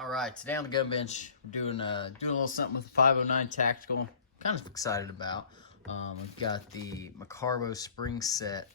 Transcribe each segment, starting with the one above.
All right, today on the gun bench, we're doing a little something with the 509 Tactical. Kind of excited about. We've got the Mcarbo spring set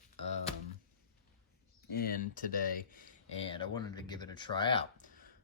in today, and I wanted to give it a try out.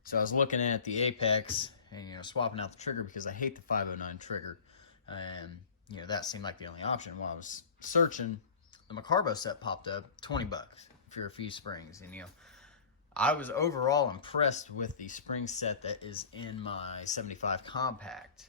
So I was looking at the Apex and swapping out the trigger because I hate the 509 trigger, and that seemed like the only option. While I was searching, the Mcarbo set popped up, $20 for a few springs, and I was overall impressed with the spring set that is in my 75 compact.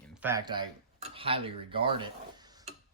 In fact, I highly regard it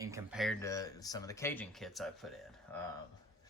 in compared to some of the Cajun kits I put in.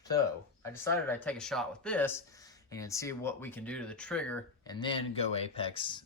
So I decided I'd take a shot with this and see what we can do to the trigger, and then go Apex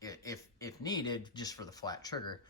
if needed, just for the flat trigger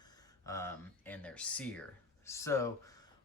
and their Sear. So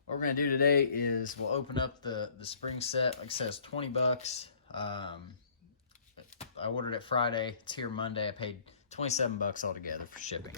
what we're gonna do today is we'll open up the spring set. Like I said, it's $20. I ordered it Friday. It's here Monday. I paid $27 altogether for shipping.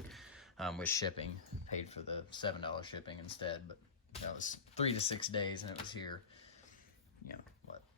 With shipping, paid for the $7 shipping instead. But that was 3 to 6 days, and it was here.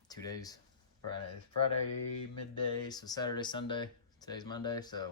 2 days? Friday midday. So Saturday, Sunday. Today's Monday. So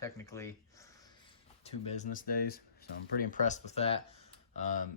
technically 2 business days. So I'm pretty impressed with that.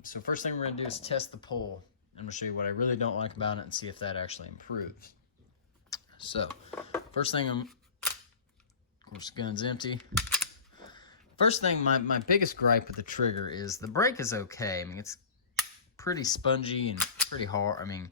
So first thing we're gonna do is test the pull. I'm going to show you what I really don't like about it and see if that actually improves. So, first thing, of course, the gun's empty. First thing, my biggest gripe with the trigger is the brake is okay. I mean, it's pretty spongy and pretty hard. I mean,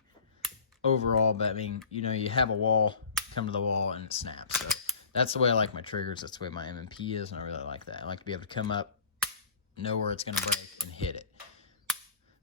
overall, but I mean, you have a wall, come to the wall, and it snaps. So, that's the way I like my triggers. That's the way my M&P is, and I really like that. I like to be able to come up, know where it's going to break, and hit it.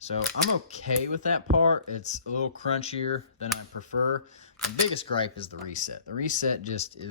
So I'm okay with that part. It's a little crunchier than I prefer. My biggest gripe is the reset. The reset just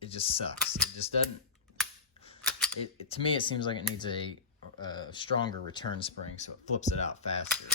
sucks. It just doesn't, to me it seems like it needs a stronger return spring, so it flips it out faster.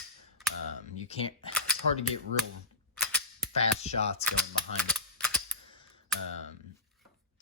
It's hard to get real fast shots going behind it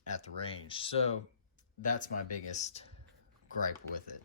at the range. So that's my biggest gripe with it.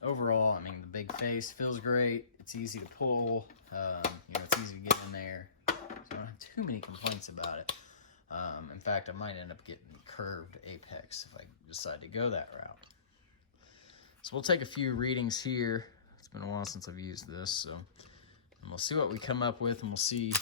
Overall, I mean, the big face feels great. It's easy to pull. It's easy to get in there. So I don't have too many complaints about it. In fact, I might end up getting curved Apex if I decide to go that route. So we'll take a few readings here. It's been a while since I've used this, so and we'll see what we come up with, and we'll see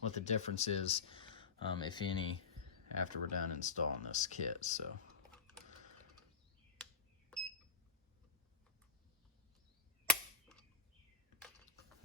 what the difference is, if any, after we're done installing this kit. So.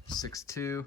.62.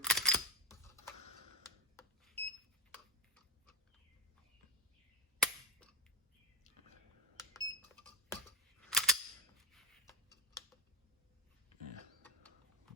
Yeah,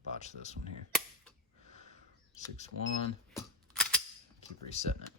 botch this one here. 6.1. Keep resetting it.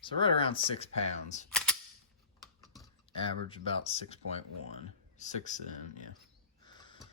So right around 6 pounds. Average about 6.1. 6 in, yeah.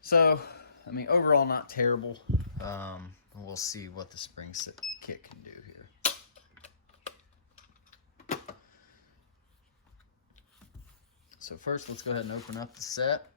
So, I mean, overall not terrible. We'll see what the spring kit can do here. So first, let's go ahead and open up the set.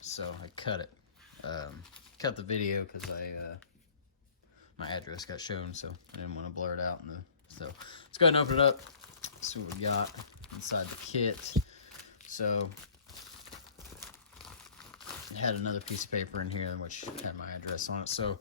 So I cut it, cut the video because my address got shown, so I didn't want to blur it out. So let's go ahead and open it up, see what we got inside the kit. So it had another piece of paper in here which had my address on it. So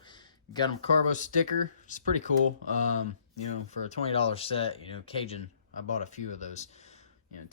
got a Mcarbo sticker, which is pretty cool. For a $20 set, Cajun, I bought a few of those.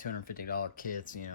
$250 kits, and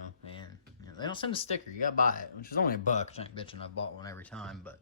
they don't send a sticker. You gotta buy it, which is only $1, which I ain't bitching. I've bought one every time, but,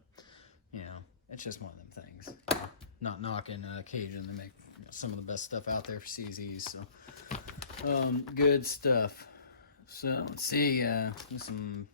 it's just one of them things. Not knocking Cajun. They make some of the best stuff out there for CZs, so, good stuff. So, let's see, some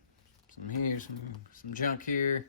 here, some junk here.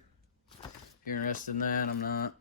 If you're interested in that, I'm not.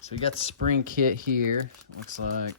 So we got the spring kit here. Looks like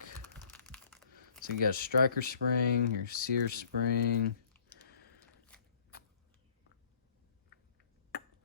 So you got a striker spring, your Sear spring.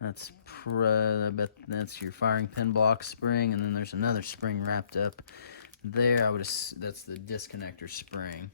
I bet that's your firing pin block spring, and then there's another spring wrapped up there. That's the disconnector spring.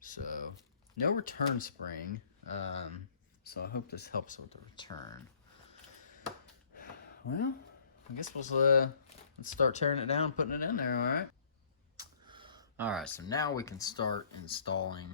So no return spring. So I hope this helps with the return. Well, I guess let's start tearing it down, putting it in there. All right. All right. So now we can start installing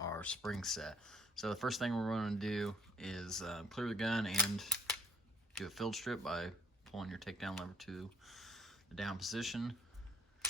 our spring set. So the first thing we're going to do is clear the gun and do a field strip by pulling your takedown lever to the down position,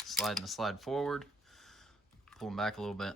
sliding the slide forward, pulling back a little bit,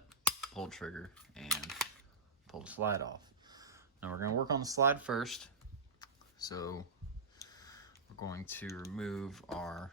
pull the trigger, and pull the slide off. Now we're going to work on the slide first. So we're going to remove our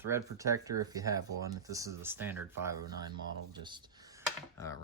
thread protector if you have one. If this is a standard 509 model, just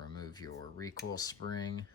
remove your recoil spring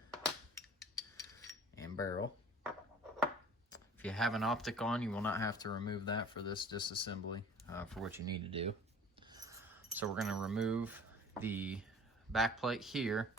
and barrel. If you have an optic on, you will not have to remove that for this disassembly for what you need to do. So we're going to remove the back plate here.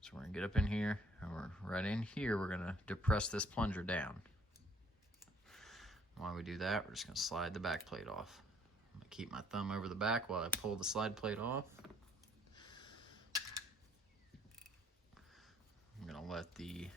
So we're going to get up in here, and we're right in here, we're going to depress this plunger down. While we do that, we're just going to slide the back plate off. I'm going to keep my thumb over the back while I pull the slide plate off. I'm going to let the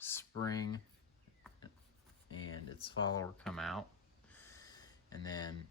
spring and its follower come out, and then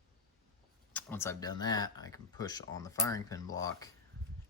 once I've done that, I can push on the firing pin block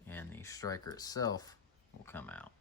and the striker itself will come out.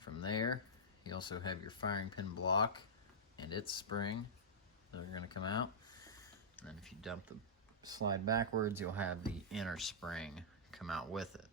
From there, you also have your firing pin block and its spring that are going to come out, and then if you dump the slide backwards, you'll have the inner spring come out with it.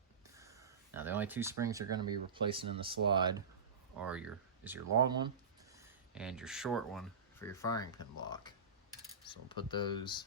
Now the only two springs you're going to be replacing in the slide are your long one and your short one for your firing pin block. So we'll put those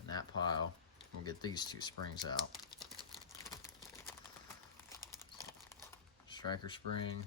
in that pile. We'll get these two springs out. Striker spring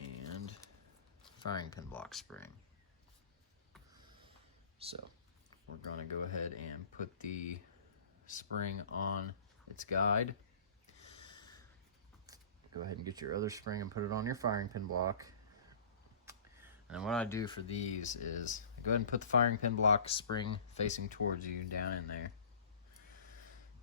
and firing pin block spring. So we're going to go ahead and put the spring on its guide. Go ahead and get your other spring and put it on your firing pin block. And then what I do for these is I go ahead and put the firing pin block spring facing towards you down in there.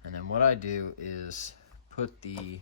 And then what I do is put the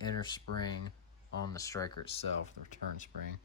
inner spring on the striker itself, the return spring,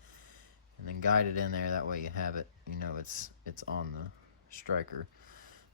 and then guide it in there. That way you have it, you know it's on the striker.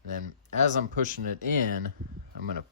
And then as I'm pushing it in, I'm going to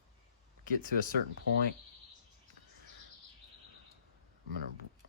get to a certain point.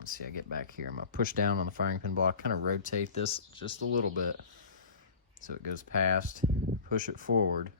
Let's see, I get back here. I'm going to push down on the firing pin block, kind of rotate this just a little bit so it goes past, push it forward,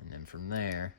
and then from there,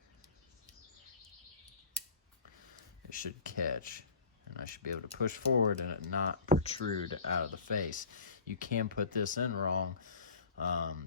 it should catch. And I should be able to push forward and it not protrude out of the face. You can put this in wrong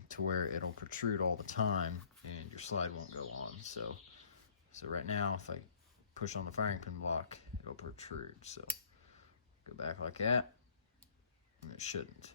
to where it'll protrude all the time and your slide won't go on. So right now, if I push on the firing pin block, it'll protrude. So go back like that, and it shouldn't.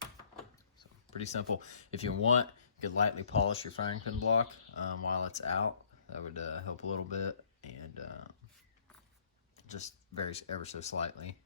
So pretty simple. If you want, you could lightly polish your firing pin block while it's out. That would help a little bit, and just ever so slightly.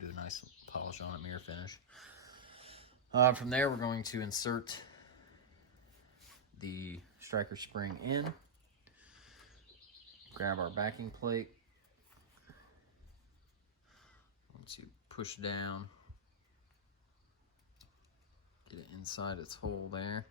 Do a nice polish on it, mirror finish. From there, we're going to insert the striker spring in. Grab our backing plate. Once you push down, get it inside its hole there.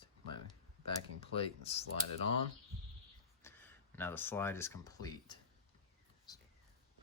Take my backing plate and slide it on. Now the slide is complete. So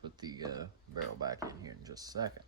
put the barrel back in here in just a second.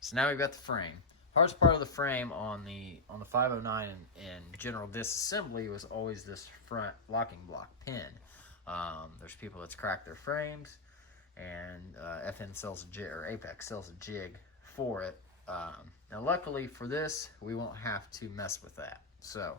So now we've got the frame. Hardest part of the frame on the 509 and general disassembly was always this front locking block pin. There's people that's cracked their frames, and FN sells a jig, or Apex sells a jig for it. Now luckily for this, we won't have to mess with that. So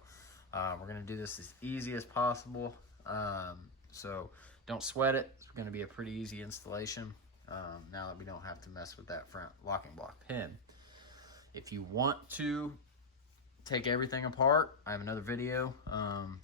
we're going to do this as easy as possible. So don't sweat it. It's going to be a pretty easy installation now that we don't have to mess with that front locking block pin. If you want to take everything apart, I have another video,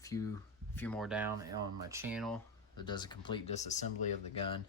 few more down on my channel that does a complete disassembly of the gun,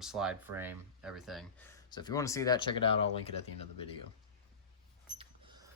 slide frame, everything. So if you want to see that, check it out. I'll link it at the end of the video.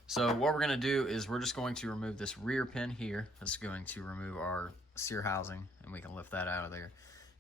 So what we're going to do is we're just going to remove this rear pin here. That's going to remove our Sear housing, and we can lift that out of there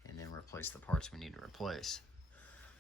and then replace the parts we need to replace.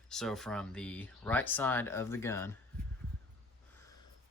So from the right side of the gun,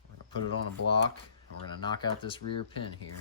we're going to put it on a block, and we're going to knock out this rear pin here.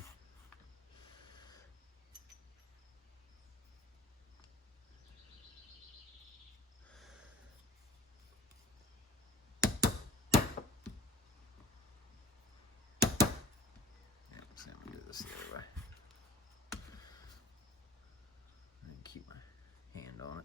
The other way. And keep my hand on it.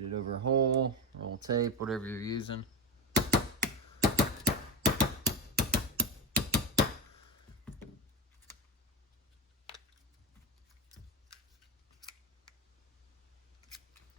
Get it over a hole, roll tape, whatever you're using.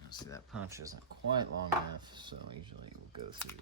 See, that punch isn't quite long enough, so usually we'll go through,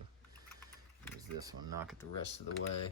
use this one, knock it the rest of the way.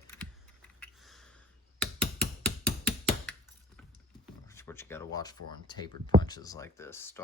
What you got to watch for on tapered punches like this. You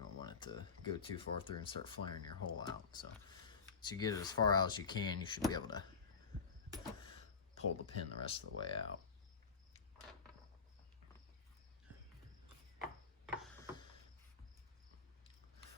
don't want it to go too far through and start flaring your hole out. So you get it as far out as you can, you should be able to pull the pin the rest of the way out.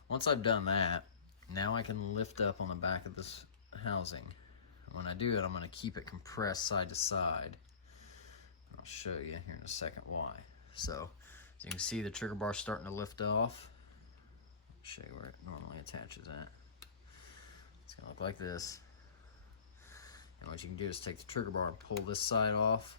Once I've done that, now I can lift up on the back of this housing. When I do it, I'm going to keep it compressed side to side. I'll show you here in a second why. So, as you can see, the trigger bar starting to lift off. I'll show you where it normally attaches at. It's going to look like this. And what you can do is take the trigger bar and pull this side off,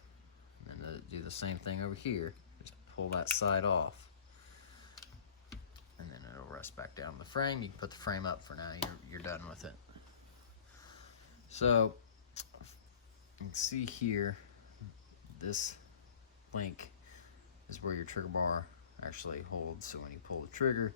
and then do the same thing over here. Just pull that side off, and then it'll rest back down the frame. You can put the frame up for now. You're done with it. So, you can see here, this link is where your trigger bar actually holds. So when you pull the trigger,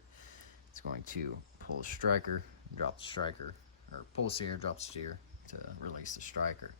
it's going to pull the striker, drop the striker, or pull the Sear, drop the Sear to release the striker.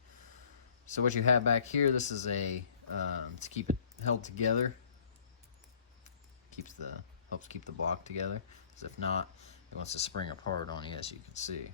So what you have back here, this is a to keep it held together. Helps keep the block together. Because if not, it wants to spring apart on you, as you can see.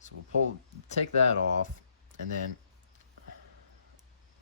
So we'll take that off, and then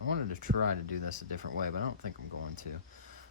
I wanted to try to do this a different way, but I don't think I'm going to.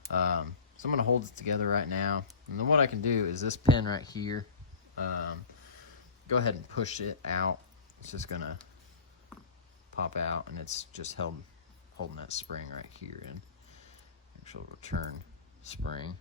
So I'm going to hold it together right now. And then what I can do is this pin right here, go ahead and push it out. It's just going to pop out, and it's just holding that spring right here in. Actual return spring.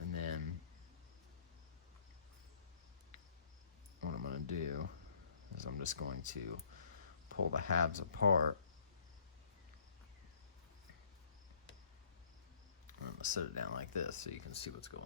And then what I'm going to do is I'm just going to pull the halves apart. I'm going to set it down like this so you can see what's going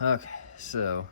on. Okay, so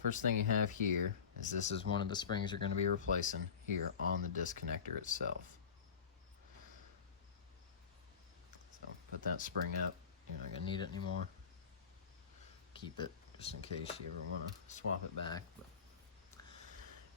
first thing you have here is this is one of the springs you're going to be replacing here on the disconnector itself. So put that spring up. You're not going to need it anymore. Keep it just in case you ever want to swap it back.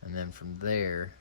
And then from there,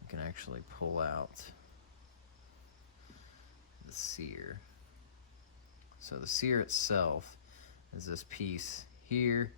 you can actually pull out the Sear. So the Sear itself is this piece here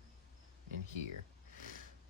and here.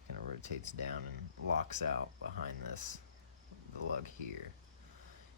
Kind of rotates down and locks out behind the lug here.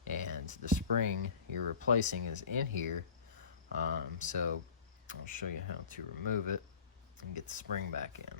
And the spring you're replacing is in here. So I'll show you how to remove it and get the spring back in.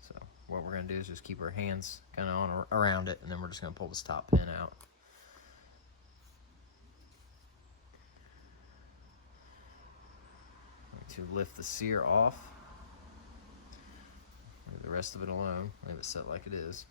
So what we're going to do is just keep our hands kind of on around it, and then we're just going to pull this top pin out. To lift the Sear off. Leave the rest of it alone. Leave it set like it is.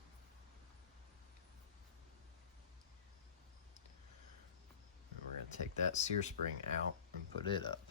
And we're going to take that Sear spring out and put it up.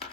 There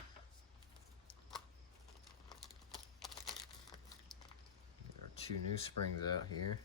are two new springs out here.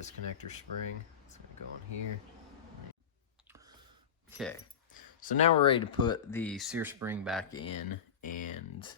disconnector spring. It's gonna go on here. Okay, so now we're ready to put the Sear spring back in and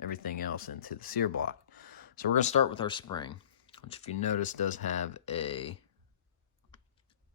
everything else into the Sear block. So we're gonna start with our spring, which if you notice does have a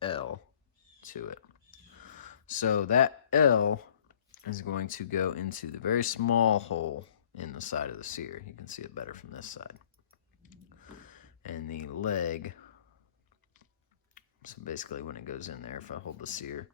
L to it. So that L is going to go into the very small hole in the side of the Sear. You can see it better from this side. And the leg, so basically when it goes in there, if I hold the Sear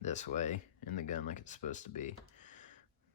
this way in the gun like it's supposed to be,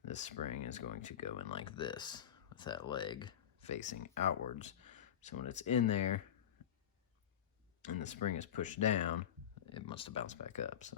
this spring is going to go in like this with that leg facing outwards. So when it's in there and the spring is pushed down, it must have bounced back up. So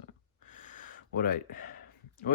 what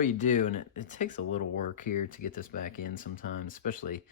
you do, and it takes a little work here to get this back in sometimes, especially,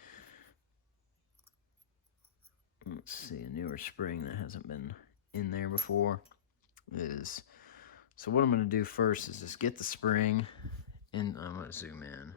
let's see, a newer spring that hasn't been in there before is, so what I'm going to do first is just get the spring in. I'm going to zoom in.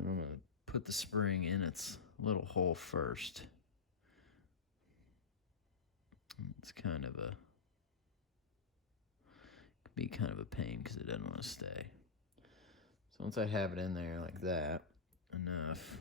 I'm going to put the spring in its little hole first. It's kind of a, could be kind of a pain because it doesn't want to stay. So once I have it in there like that, enough,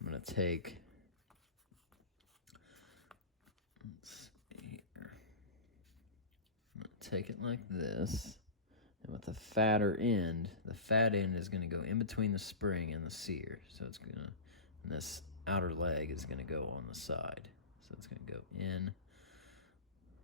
I'm going to take, let's see here, I'm going to take it like this, and with the fatter end, the fat end is going to go in between the spring and the Sear. So it's going to, and this outer leg is going to go on the side. So it's going to go in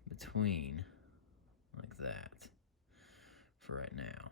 between like that for right now.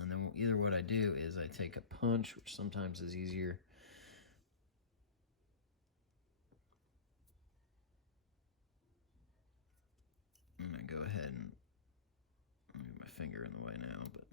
And then either what I do is I take a punch, which sometimes is easier. I'm going to go ahead and move my finger in the way now, but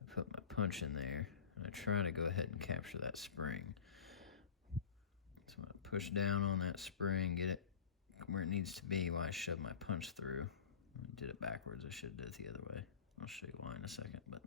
I put my punch in there and I try to go ahead and capture that spring. So I'm going to push down on that spring, get it where it needs to be while I shove my punch through. I did it backwards. I should have did it the other way. I'll show you why in a second. But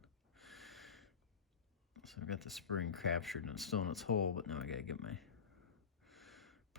so I've got the spring captured and it's still in its hole, but now I got to get my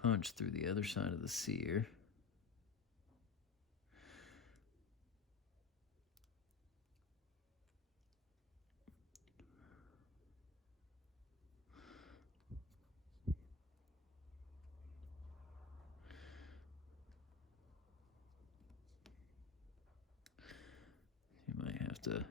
punch through the other side of the Sear. You might have to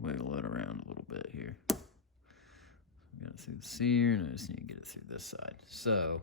wiggle it around a little bit here. Got it through the Sear, and I just need to get it through this side. So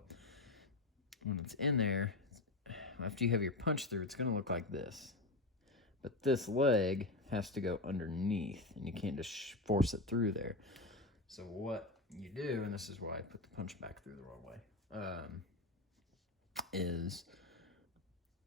when it's in there, after you have your punch through, it's going to look like this. But this leg has to go underneath, and you can't just force it through there. So what you do, and this is why I put the punch back through the wrong way, is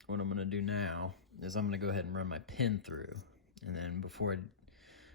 what I'm going to do now is I'm going to go ahead and run my pin through. And then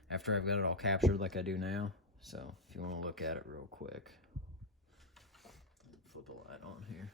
after I've got it all captured like I do now, so if you want to look at it real quick, flip the light on here.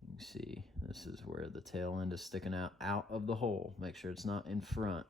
You can see this is where the tail end is sticking out of the hole. Make sure it's not in front.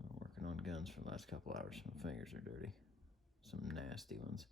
I'm working on guns for the last couple hours. My fingers are dirty. Some nasty ones.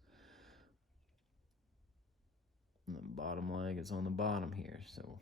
And the bottom leg is on the bottom here. So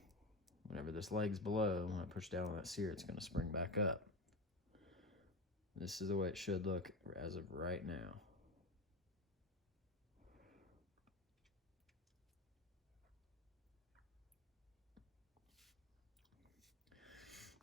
whenever this leg's below, when I push down on that Sear, it's going to spring back up. This is the way it should look as of right now.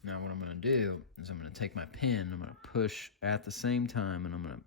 Now what I'm going to do is I'm going to take my pin, I'm going to push at the same time, and I'm going to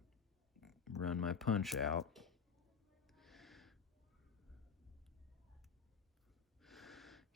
run my punch out.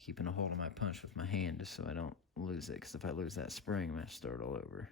Keeping a hold of my punch with my hand just so I don't lose it, because if I lose that spring, I'm going to start all over.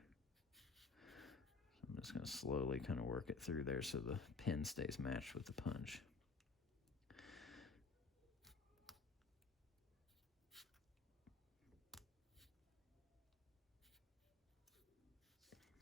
So I'm just going to slowly kind of work it through there so the pin stays matched with the punch.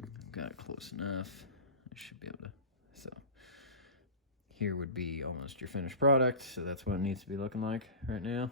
I've got it close enough. I should be able to. So here would be almost your finished product. So that's what it needs to be looking like right now.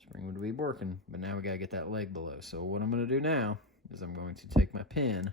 Spring would to be working, but now we got to get that leg below. So what I'm going to do now is I'm going to take my pin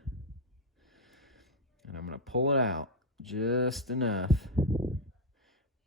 and I'm going to pull it out just enough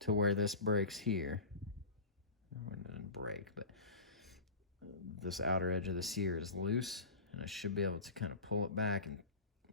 to where this breaks here. It doesn't break, but this outer edge of the sear is loose, and I should be able to kind of pull it back, and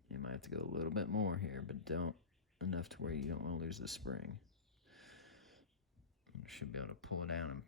you might have to go a little bit more here, but don't enough to where you don't want to lose the spring. You should be able to pull it down and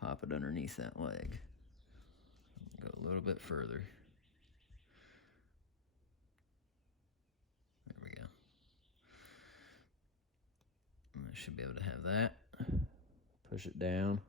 pop it underneath that leg. Go a little bit further. There we go. And I should be able to have that. Push it down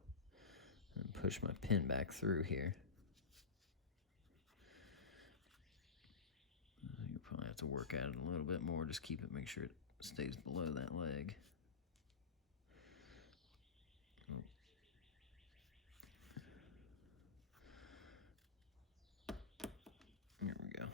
and push my pin back through here. You probably have to work at it a little bit more. Just keep it, make sure it stays below that leg. There we go.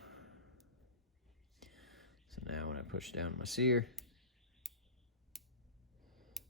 So now when I push down my sear, it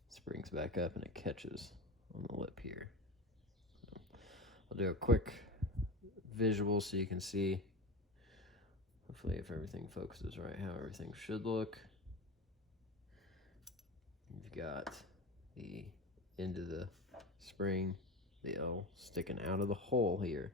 springs back up and it catches on the lip here. I'll do a quick visual so you can see, hopefully if everything focuses right, how everything should look. You've got the end of the spring, the L, sticking out of the hole here.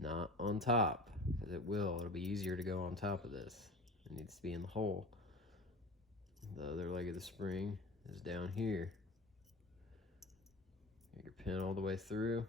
Not on top, because it'll be easier to go on top of this. It needs to be in the hole. The other leg of the spring is down here. Get your pin all the way through.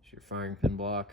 It's your firing pin block.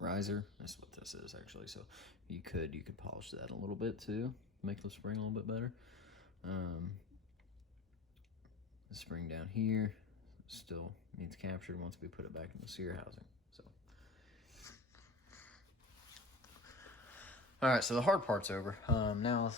Riser, that's what this is actually. So you could polish that a little bit too, make the spring a little bit better. The spring down here still needs captured once we put it back in the sear housing. So, all right, so the hard part's over. Now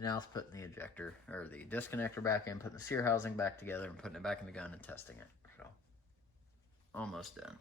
it's putting the ejector or the disconnector back in, putting the sear housing back together, and putting it back in the gun and testing it. So, almost done.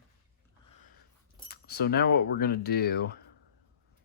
So now what we're gonna do,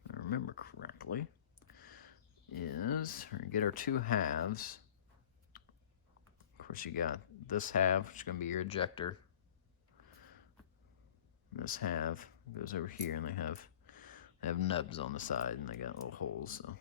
if I remember correctly, is we're gonna get our two halves. Of course, you got this half, which is going to be your ejector. This half goes over here, and they have nubs on the side, and they got little holes. So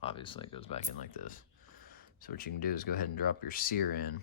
obviously, it goes back in like this. So what you can do is go ahead and drop your sear in,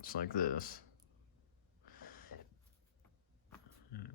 just like this.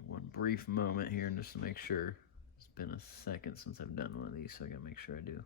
One brief moment here, just to make sure. It's been a second since I've done one of these, so I got to make sure I do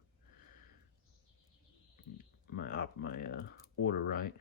my order right.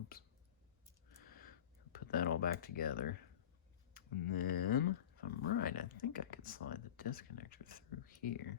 Oops. Put that all back together. And then, if I'm right, I think I could slide the disconnector through here.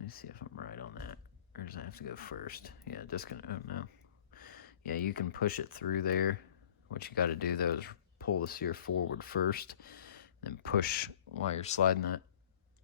Let me see if I'm right on that. Or does I have to go first? Yeah, disconnect. Oh, no. Yeah, you can push it through there. What you got to do, though, is pull the sear forward first. Then push while you're sliding that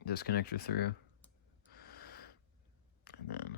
disconnector through. And then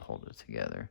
hold it together.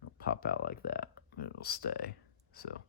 It'll pop out like that, but it'll stay. So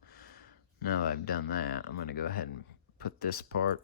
now that I've done that, I'm going to go ahead and put this part,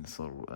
this little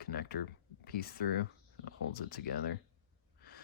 connector piece through. It holds it together.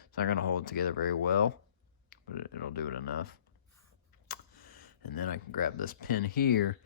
It's not going to hold it together very well, but it'll do it enough. And then I can grab this pin here.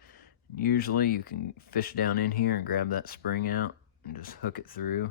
Usually you can fish down in here and grab that spring out and just hook it through.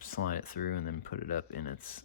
Slide it through and then put it up in its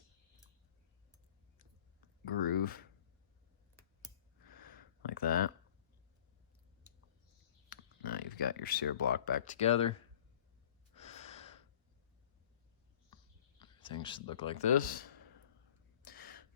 groove like that. Now you've got your sear block back together. Things should look like this.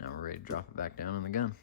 Now we're ready to drop it back down in the gun.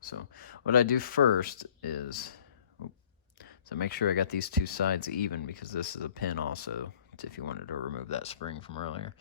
So what I do first is, so make sure I got these two sides even, because this is a pin also, if you wanted to remove that spring from earlier.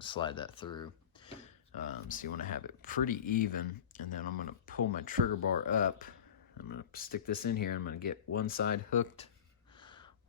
Slide that through. So you want to have it pretty even, and then I'm going to pull my trigger bar up. I'm going to stick this in here. I'm going to get one side hooked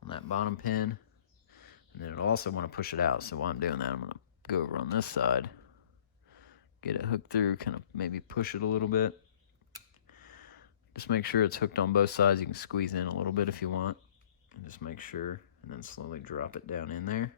on that bottom pin, And then it'll also want to push it out. So while I'm doing that, I'm going to go over on this side, get it hooked through, kind of maybe push it a little bit. Just make sure it's hooked on both sides. You can squeeze in a little bit if you want. And just make sure, and then slowly drop it down in there.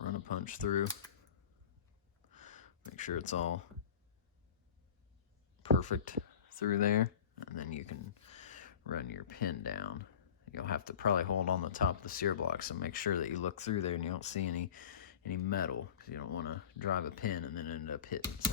Run a punch through. Make sure it's all perfect through there. And then you can run your pin down. You'll have to probably hold on the top of the sear block, so make sure that you look through there and you don't see any metal, because you don't want to drive a pin and then end up hitting. So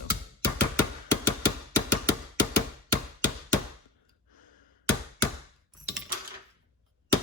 I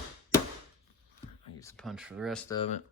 use the punch for the rest of it.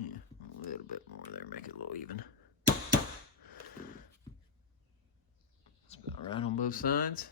Yeah, a little bit more there, make it a little even. It's about right on both sides.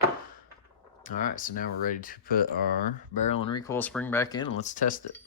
All right, so now we're ready to put our barrel and recoil spring back in, and let's test it.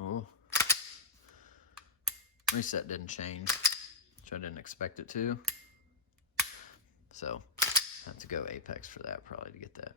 Oh, reset didn't change, which I didn't expect it to. So I have to go Apex for that probably to get that.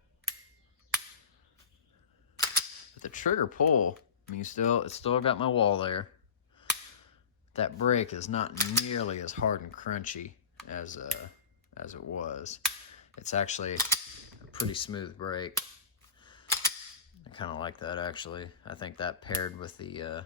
But the trigger pull, I mean, it's still got my wall there. That brake is not nearly as hard and crunchy as it was. It's actually a pretty smooth brake. I kind of like that, actually. I think that paired with the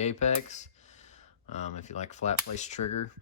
Apex, if you like flat place trigger,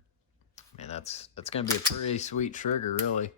man, that's gonna be a pretty sweet trigger, really.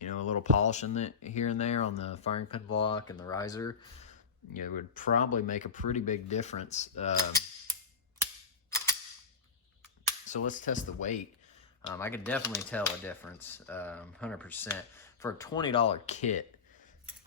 You know, a little polish in the here and there on the firing pin block and the riser, you know, would probably make a pretty big difference. So let's test the weight. I could definitely tell a difference, 100%. For a $20 kit,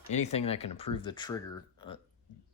anything that can improve the trigger,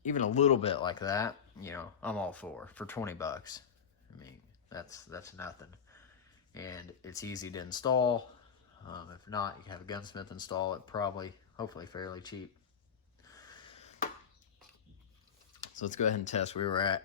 even a little bit like that, you know, I'm all for 20 bucks. I mean, that's nothing. And it's easy to install. If not, you can have a gunsmith install it, hopefully fairly cheap. So let's go ahead and test. We were at,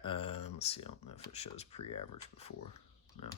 let's see, I don't know if it shows pre-average before. No.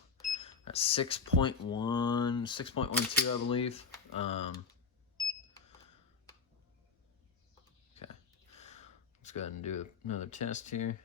At 6.1, 6.12, I believe. Okay. Let's go ahead and do another test here.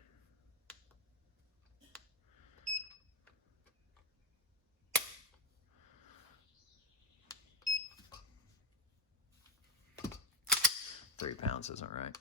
£3 isn't right.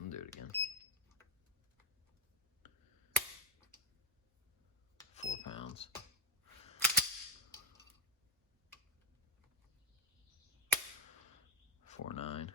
I'll do it again. 4 pounds. 4.9.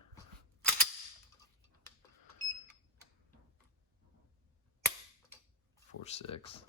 4.6.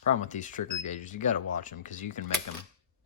Problem with these trigger gauges, you got to watch them because you can make them.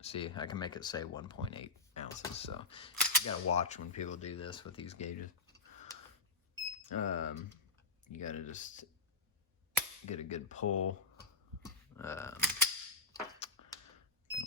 See, I can make it say 1.8 ounces. So you got to watch when people do this with these gauges. You got to just get a good pull.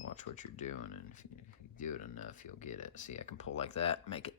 Watch what you're doing, and if you do it enough, you'll get it. See, I can pull like that, make it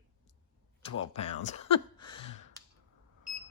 12 pounds.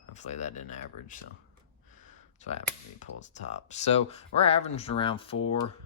Hopefully that didn't average, so that's what happens when you pull the top. So we're averaging around 4,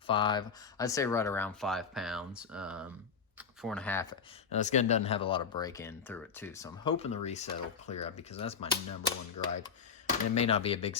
5. I'd say right around 5 pounds. 4.5. Now this gun doesn't have a lot of break-in through it too, so I'm hoping the reset will clear up because that's my #1 gripe. And it may not be a big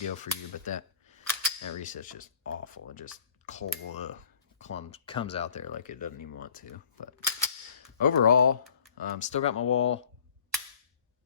deal for you, but that reset's just awful. It just comes out there like it doesn't even want to. But overall, still got my wall.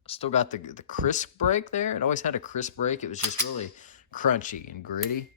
Still got the crisp brake there. It always had a crisp brake. It was just really crunchy and gritty.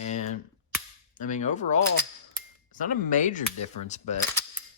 And I mean, overall, it's not a major difference, but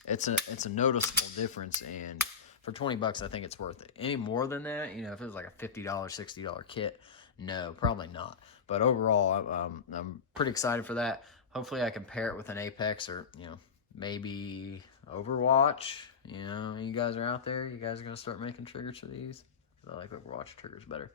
it's a noticeable difference, and for 20 bucks, I think it's worth it. Any more than that, you know, if it was like a $50, $60 kit, no, probably not. But overall, I'm pretty excited for that. Hopefully, I can pair it with an Apex or, you know, maybe Overwatch. You know, you guys are out there. You guys are gonna start making triggers for these. I like Overwatch triggers better.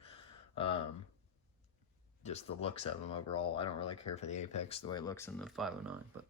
Just the looks of them overall. I don't really care for the Apex the way it looks in the 509, but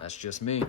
that's just me.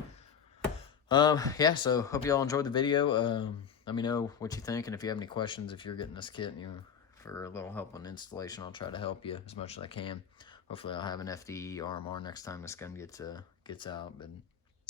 Yeah, so hope you all enjoyed the video. Let me know what you think, and if you have any questions, if you're getting this kit and you for a little help on installation, I'll try to help you as much as I can. Hopefully, I'll have an FD RMR next time this gun gets out. Been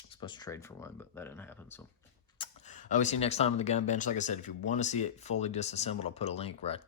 supposed to trade for one, but that didn't happen. So I'll see you next time on the gun bench. Like I said, if you want to see it fully disassembled, I'll put a link right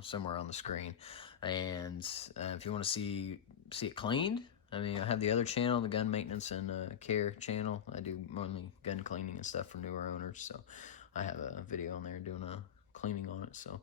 somewhere on the screen. And if you want to see it cleaned, I mean, I have the other channel, the gun maintenance and care channel. I do mainly gun cleaning and stuff for newer owners, so I have a video on there doing a cleaning on it. So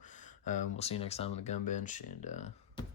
we'll see you next time on the gun bench, and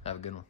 have a good one.